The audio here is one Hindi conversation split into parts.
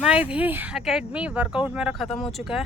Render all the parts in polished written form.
मैं आई थी एकेडमी। वर्कआउट मेरा ख़त्म हो चुका है।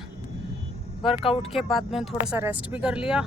वर्कआउट के बाद मैंने थोड़ा सा रेस्ट भी कर लिया।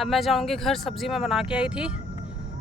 अब मैं जाऊंगी घर। सब्ज़ी मैं बना के आई थी,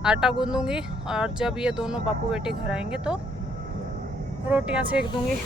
आटा गूंदूंगी और जब ये दोनों बापू बेटे घर आएंगे तो रोटियां सेक दूंगी।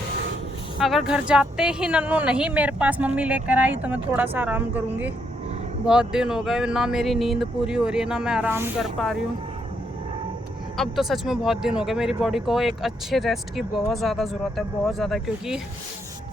अगर घर जाते ही नन्नू नहीं मेरे पास मम्मी लेकर आई तो मैं थोड़ा सा आराम करूंगी। बहुत दिन हो गए ना मेरी नींद पूरी हो रही है ना मैं आराम कर पा रही हूँ। अब तो सच में बहुत दिन हो गए। मेरी बॉडी को एक अच्छे रेस्ट की बहुत ज़्यादा ज़रूरत है, बहुत ज़्यादा, क्योंकि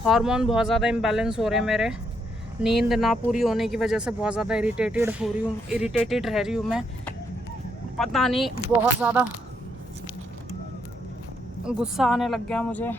हार्मोन बहुत ज़्यादा इम्बैलेंस हो रहे हैं मेरे। नींद ना पूरी होने की वजह से बहुत ज़्यादा इरिटेटेड रह रही हूँ मैं। पता नहीं, बहुत ज़्यादा गुस्सा आने लग गया मुझे।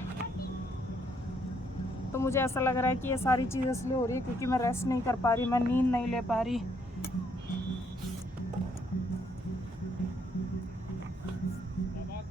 तो मुझे ऐसा लग रहा है कि ये सारी चीज़ इसलिए हो रही है क्योंकि मैं रेस्ट नहीं कर पा रही, मैं नींद नहीं ले पा रही।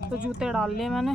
तो जूते डाल लिए मैंने।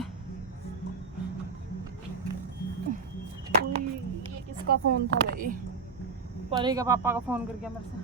ये किसका फ़ोन था भाई? परी का पापा का फ़ोन कर गया मेरे से।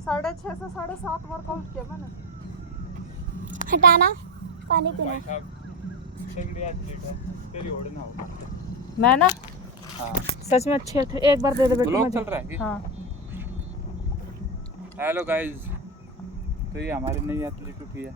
साढ़े 6 से 7:30 वर्कआउट किया मैंने। हटाना, पानी पीना। मैं ना हाँ। सच में अच्छे थे। एक बार दे दे बेटा ब्लॉग मुझे। चल रहा है? हाँ। हेलो गाइस, तो ये हमारी नई एथलीट उठी है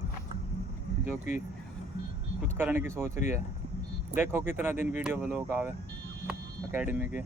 जो कि कुछ करने की सोच रही है। देखो कितना दिन वीडियो ब्लॉग आवे एकेडमी के।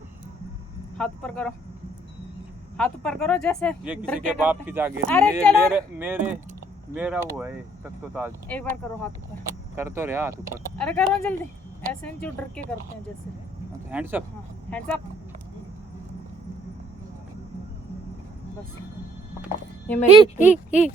हाथ ऊपर करो, हाथ ऊपर करो जैसे ये डर किसी के के बाप करते। की जागीर अरे नहीं, चलो। ये मेरा वो है तख्तो ताज। एक बार करो हाथ ऊपर। कर तो रहा हाथ ऊपर। अरे करो जल्दी, ऐसे नहीं जो डर के करते हैं जैसे। Hands up. हाँ, हैंड्स अप। बस ये मेरी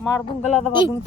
मार दूं, गला दबा दूं।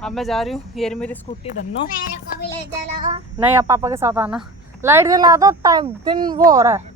अब मैं जा रही हूँ। ये रही मेरी स्कूटी धन्नो। मेरे को भी ले चलो। नहीं, आप पापा के साथ आना। लाइट जला दो, टाइम दिन वो हो रहा है।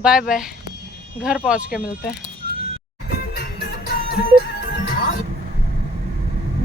बाय बाय, घर पहुँच के मिलते हैं।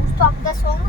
Stop the song.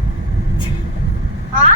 हाँ?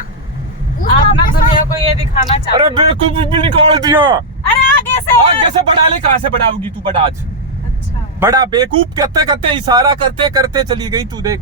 आप ना दुनिया को ये दिखाना चाहते अरे बेवकूफ भी निकाल दिया। अरे आगे से। आगे से बढ़ा ले, कहाँ से बढ़ाओगी तू? बढ़ा आज। अच्छा, बड़ा बेवकूफ करते करते इशारा करते करते चली गई तू। देख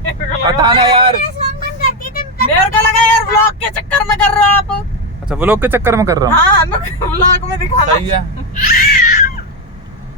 बताना यार। Song बंद करती थी। मेरे को लगा यार व्लॉग के चक्कर में कर रहे हो आप। अच्छा, व्लॉग के चक्कर में कर रहा हूँ। हाँ, मैं व्लॉग में दिखाना। सही है।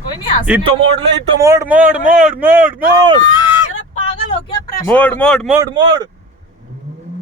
कोई नहीं हंसने। इतो मोड़ ले, इतो मोड़ मोड़ मोड़ मोड़ मोड़ अरे पागल हो क्या? प्रेशर मोड़ मोड़ मोड़ मोड़।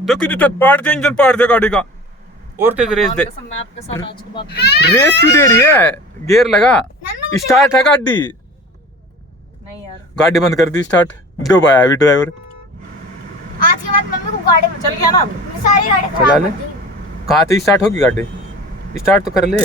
देखो तो पार्ट दे, इंजन पार्ट दे गाड़ी का। और तेज रेस दे। मैं आपके साथ आज की बात करूं। रेस क्यों दे रही है? गियर लगा, स्टार्ट है गाड़ी। नहीं यार, गाड़ी बंद कर दी, स्टार्ट दो भाई अभी ड्राइवर। आज के बाद मम्मी को गाड़ी में चल गया ना। सारी गाड़ी चला खराब ले। कर दी। कहाँ से स्टार्ट होगी गाड़ी? स्टार्ट तो कर ले।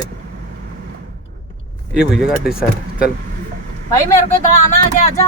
ये भैया गाड़ी स्टार्ट। चल भाई मेरे को इधर आना, आगे आजा।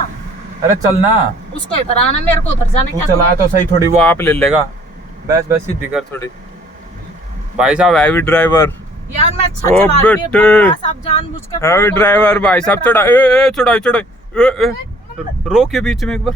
अरे चल ना। उसको इधर आना, मेरे को उधर जाने। तू क्या चलाए तो सही, थोड़ी वो आप ले लेगा। बस सीधी कर थोड़ी। भाई साहब हैवी ड्राइवर। यार मैं अच्छा ओ चला रही हूँ, बेटे। बकवास आप जानबूझकर। हैवी ड्राइवर भाई साहब। चढ़ा ए चढ़ाई चढ़ाई। ए रोक के बीच में एक बार।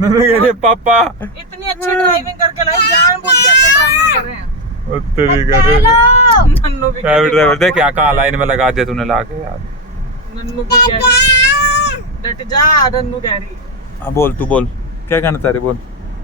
नन्नू कह रहे पापा। इतनी अच्छी ड्राइविंग करके लाई, जानबूझकर ड्राइविंग कर रहे हैं। तेरी कर नन्नू भी हैवी ड्राइवर। देख यहाँ कहाँ लाइन में लगा दिया तूने लाके यार। नन्नू भी कह रही, डट जा। नन्नू कह रही। हाँ बोल, तू बोल क्या कहना चाह रही? बोल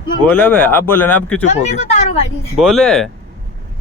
बोले अब। अब बोले ना, अब क्यों चुप मम्मी होगी? को उतारो गाड़ी से। बोले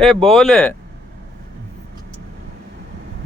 ए बोले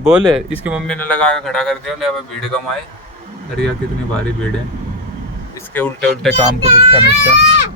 बोले। इसकी मम्मी ने लगा के खड़ा कर दिया। ले अब भीड़ कम आए। अरे यार कितनी भारी भीड़ है। इसके उल्टे उल्टे काम को पूछता हमेशा।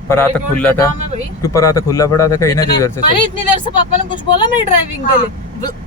पराता खुला था क्यों? पराता खुला पड़ा था कहीं ना जिधर से। अरे इतनी देर से पापा ने कुछ बोला मेरी ड्राइविंग के लिए?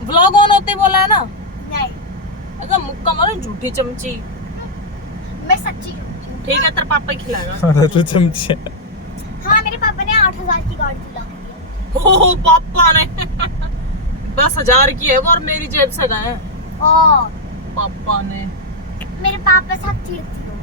व्लॉग ऑन होते बोला है ना। नहीं, अच्छा मुक्का मारो झूठी चमची। मैं सच्ची हूँ। ठीक है, तेरे पापा ही खिलाएगा। तू चमचे। हाँ, मेरे पापा ने 8,000 की गाड़ी दिला के दी। ओ पापा ने 10,000 की है वो, और मेरी जेब से गए हैं। और पापा ने। मेरे पापा साथ चिढ़ती हो।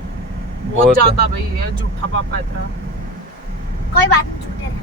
बहुत ज्यादा भाई है, झूठा पापा है तेरा। कोई बात नहीं, झूठे रहना।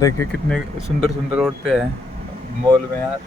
देखिए कितने सुंदर सुंदर औरतें हैं। मॉल में यार।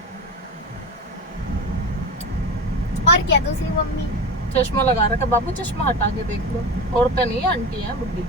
और क्या दूसरी मम्मी? चश्मा लगा रखा बाबू, चश्मा हटा के देख लो। औरतें नहीं है, आंटी है बुड्ढी।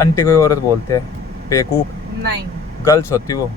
आंटी कोई औरत बोलते हैं, बेवकूफ नहीं गर्ल्स होती वो।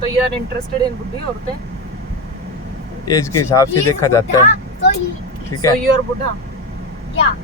तो यू आर इंटरेस्टेड इन बुड्ढी औरतें? एज के हिसाब से देखा जाता है, तो ही ठीक सो है। यू आर बुड्ढा? या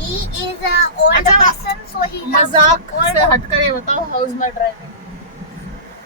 he is a old अच्छा, person so he loves मजाक old। से हटकर ये बताओ, हाउ इज माय ड्राइविंग?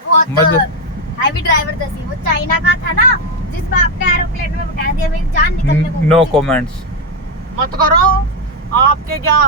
बहुत हैवी ड्राइवर था सी, वो चाइना का था ना, जिसमें आपने एरोप्लेन में बिठा दिया, मेरी जान निकलने को। No comments. मत करो, आपके क्या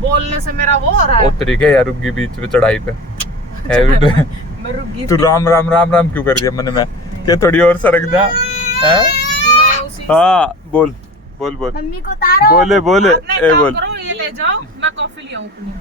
बोलने से मेरा वो हो रहा वो है। तरीके यार रुकी बीच में चढ़ाई पे हैवी मैं रुक गई तू थी। राम राम राम राम क्यों कर दिया मन में? क्या थोड़ी और सरक जा है? मैं उसी हाँ बोल बोल बोल मम्मी को उतारो। बोले बोले आपने एक ए काम बोल। करो, ये ले जाओ, मैं कॉफी ले आऊं अपनी।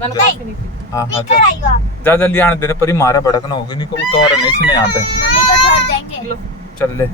मैंने जा। कॉफी नहीं पी। हाँ हाँ पीकर आएगा, जा जल्दी आने देने पर ही मारा भड़कना होगी, नहीं को तो नहीं सुने आते। मम्मी को छोड़ देंगे। लो, चल ले।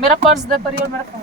मेरा पर्स दे परी और मेरा फोन।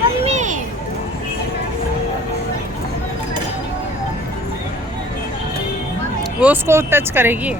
मम्मी वो उसको टच करेगी।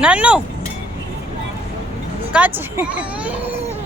नानू क्या चाहिए?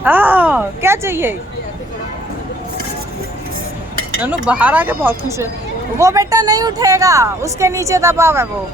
हाँ क्या चाहिए? नानू बाहर आके बहुत खुश है। वो बेटा नहीं उठेगा, उसके नीचे दबाव है वो।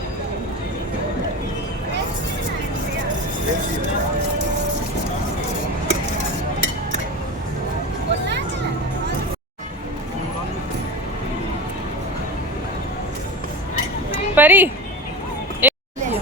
परी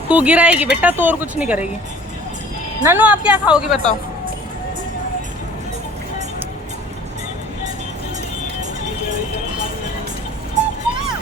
तू गिराएगी बेटा, तो और कुछ नहीं करेगी। नन्नू आप क्या खाओगी बताओ?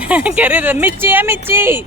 कह रहे थे मिर्ची है, मिर्ची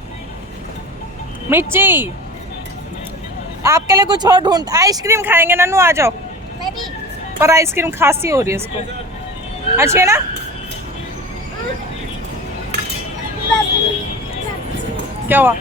मिर्ची। आपके लिए कुछ और ढूंढ। आइसक्रीम खाएंगे नन्नू, आ जाओ। मैं भी। पर आइसक्रीम खांसी हो रही है इसको। अच्छी है ना? क्या हुआ?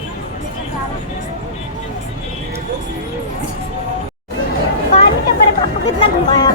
पानी के पर आपको कितना घुमाया?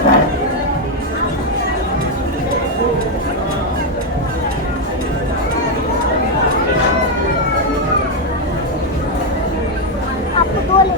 आपको दो ले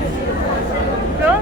क्यों?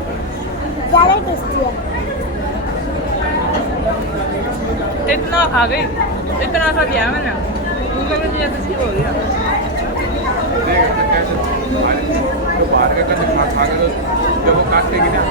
ज्यादा टेस्टी है। इतना खा गई, इतना सा दिया मैंने। मुझे भी नहीं अच्छी हो गया। तो बाहर का कदम खा के जब वो काटेगी ना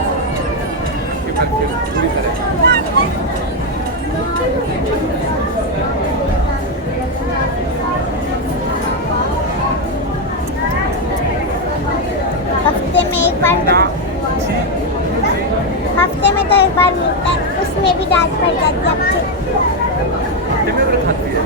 कि फिर पूरी तरह। हफ्ते में एक बार, हफ्ते में तो एक बार मिलता है, उसमें भी डांट पड़ जाती है। खाती है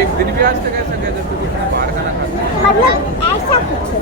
एक दिन भी आज तक ऐसा गया जब तक उसने बाहर का ना खाती है। मतलब ऐसा कुछ है।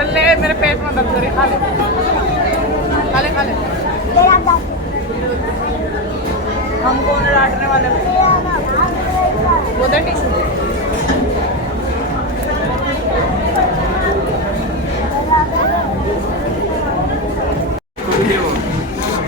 अरे मेरे पेट में दर्द हो रही है, खा ले खा ले खा ले। तेरा दांत, हमको उन्हें डांटने वाले वो दे टिश्यू।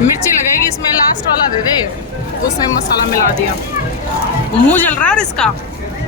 मिर्ची लगेगी इसमें, लास्ट वाला दे दे। उसमें मसाला मिला दिया। मुंह जल रहा है इसका,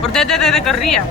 और दे दे कर रही है।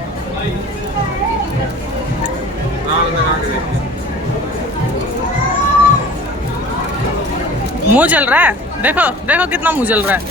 मुंह जल रहा है, देखो देखो कितना मुंह जल रहा है।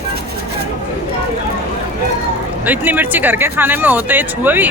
तो इतनी मिर्ची करके खाने में होते है छुए भी,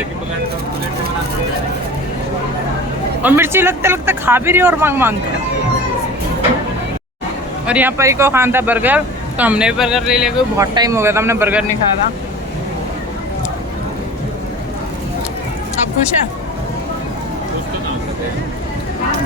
और मिर्ची लगते लगते खा भी रही और मांग मांग के। और यहाँ पर को खाना था बर्गर, तो हमने भी बर्गर ले लिया, क्योंकि बहुत टाइम हो गया था हमने बर्गर नहीं खाया था। आप खुश हैं?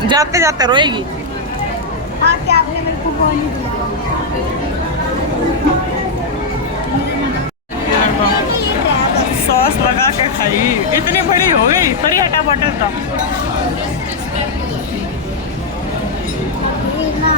जाते जाते रोएगी। हाँ क्या आपने मेरे को वो नहीं दिया? सॉस लगा के खाई, इतनी बड़ी हो गई। बड़ी हटा बटर था। ये ना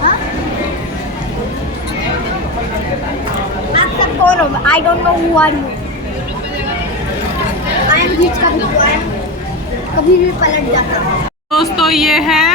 हाँ? आपका no. I don't know who are you. I am rich का बुद्धू. I am कभी भी पलट जाता. दोस्तों ये है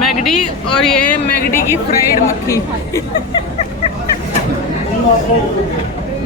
मैगडी और ये है मैगडी की फ्राइड मक्खी।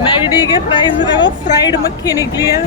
मैगडी के प्राइस में देखो फ्राइड मक्खी निकली है।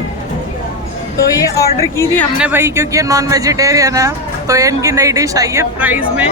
तो ये ऑर्डर की थी हमने भाई, क्योंकि ये नॉन वेजिटेरियन है। तो ये इनकी नई डिश आई है प्राइस में,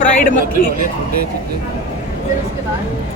फ्राइड मक्खी।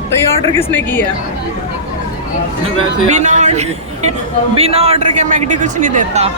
तो ये ऑर्डर किसने किया? बिना ऑर्डर के मैगडी कुछ नहीं देता।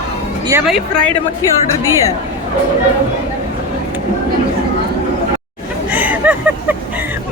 ये भाई फ्राइड मक्खी ऑर्डर दी है।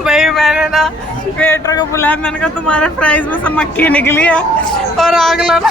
भाई मैंने ना वेटर को बुलाया, मैंने कहा तुम्हारे फ्राइज में से मक्खी निकली है, और अगला ना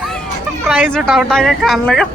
फ्राइज उठा के खाने लगा।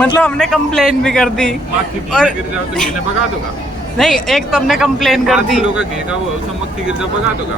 मतलब हमने कंप्लेन भी कर दी, और गिर जाओ तो घी पका दूंगा। नहीं, एक तो हमने कंप्लेन कर दी। घी का वो सब मक्खी गिर जाओ पका दूंगा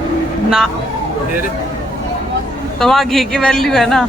ना, फिर तो वहाँ घी की वैल्यू है ना,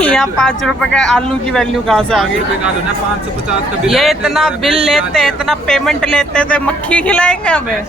यहाँ 5 रुपए का आलू की वैल्यू कहाँ से आ गई? 550 का बिल। ये इतना बिल लेते, इतना पेमेंट लेते, तो मक्खी खिलाएंगे हमें?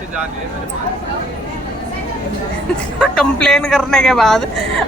कंप्लेन करने के बाद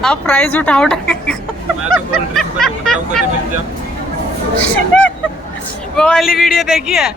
अब प्राइस उठा मैं तो कोल्ड ड्रिंक पर ढूंढ रहा हूं, कभी मिल जाए। वो वाली वीडियो देखी है?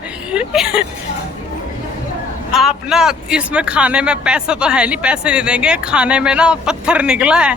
आप ना इसमें खाने में पैसा तो है नहीं, पैसे नहीं देंगे, खाने में ना पत्थर निकला है।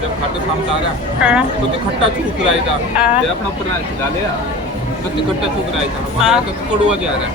जब खाते खाम तारा तो खट्टा चूक रहा था, अपना ऊपर खिला लिया तो खट्टा चूक रहा था, हमारा तो कड़वा जा रहा है,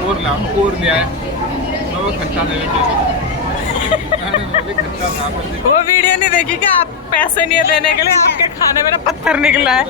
और ले आया वो खट्टा ले वो वीडियो नहीं देखी क्या? आप पैसे नहीं देने के लिए आपके खाने में ना पत्थर निकला है।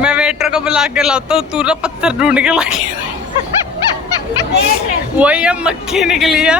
मैं वेटर को बुला के लाता हूँ, तू ना पत्थर ढूंढ के ला के वही अब मक्खी निकली है।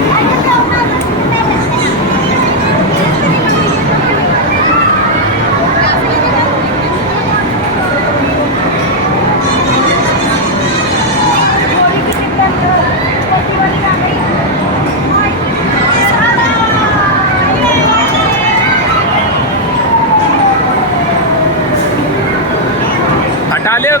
हटा ले अब।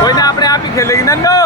कोई ना, अपने आप ही खेलेगी नन्नो।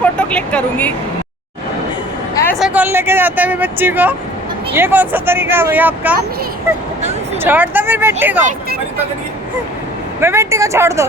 फोटो क्लिक करूंगी। ऐसे कौन लेके जाते हैं बच्ची को? ये कौन सा तरीका है भैया आपका? छोड़ दो मेरी बेटी को, मेरी बेटी को छोड़ दो।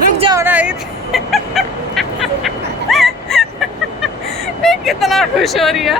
रुक जाओ ना। कितना खुश हो रही है।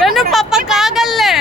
नन्नू पापा कहाँ गल ले?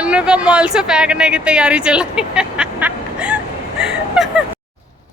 नन्नू को मॉल से फेंकने की तैयारी चल रही है।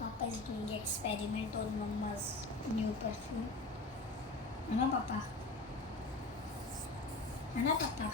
Papa is doing experiment on mamma's new perfume. है ना पापा? है ना पापा?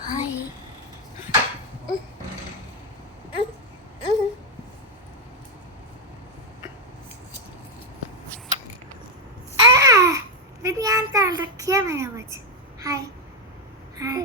हाय। विज्ञान डाल रखी है मैंने बच। हाय हाय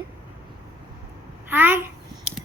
हाय।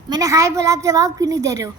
मैंने हाय बोला, आप जवाब क्यों नहीं दे रहे हो?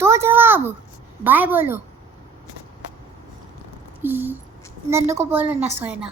तो जवाब बाय बोलो। नन्नू को बोलो ना सोए ना।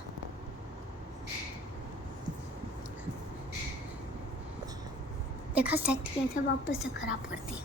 देखा सेट कैसे वापस से खराब करती है।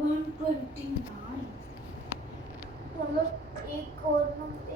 129 मतलब एक और नंबर